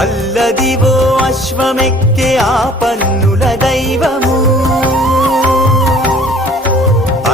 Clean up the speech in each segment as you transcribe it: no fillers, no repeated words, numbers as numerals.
అల్లదివో అశ్వమెక్కే ఆ పన్నుల దైవము,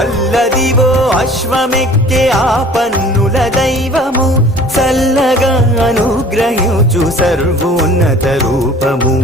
అల్లదివో అశ్వమెక్కే ఆ పన్నుల దైవము, చల్లగా అనుగ్రహించు సర్వోన్నత రూపము.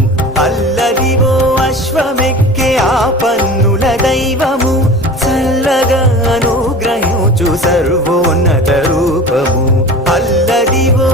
అల్లదివో అశ్వమెక్కే ఆ పన్నుల దైవము, చల్లగా అనుగ్రహించు సర్వోన్నత రూపము. అల్లదివో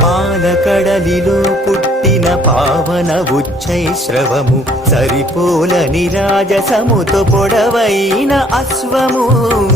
పాలకడలిలో పుట్టిన పావన ఉచ్చైశ్రవము, సరిపోలని రాజసముతో పొడవైన అశ్వము.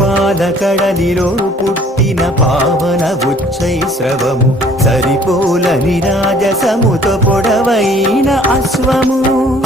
పాలకడలిలో పుట్టిన పావన ఉచ్చైశ్రవము, సరిపోలని రాజసముతో పొడవైన అశ్వము.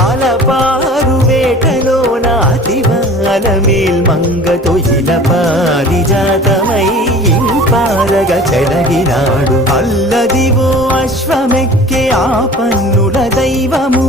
అలపారు వేటలోన అతివాల మేల్మంగతో ఇలపారిజాతమై ఇంపారగా చెలగినాడు. అల్లదివో అశ్వమెక్కే ఆ పన్నుల దైవము,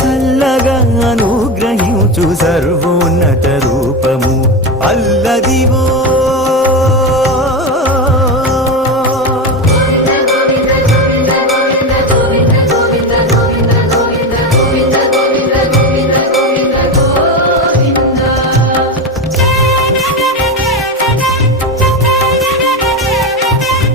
చల్లగా అనుగ్రహించు సర్వోన్నత రూపము. అల్లదివో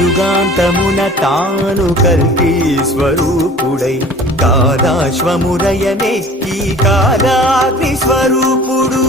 యుగాంతమున తాను కల్కి స్వరూపుడై, కాదాశ్వమురయమెక్కి కాలాగ్ని స్వరూపుడు.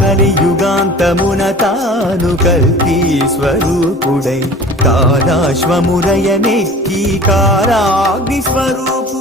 కలియుగాంతమున తాను కల్కి స్వరూపుడై, కాలాశ్వమురయమెక్కి కాలాగ్ని స్వరూపుడు.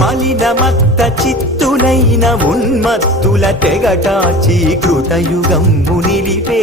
మలినమత్త చిత్తులైన ఉన్మత్తుల తెగటాచి కృతయుగంబు నిలిపే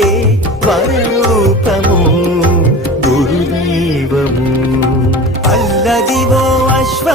వరూపము గురుదేవము. అల్లదివో అశ్వ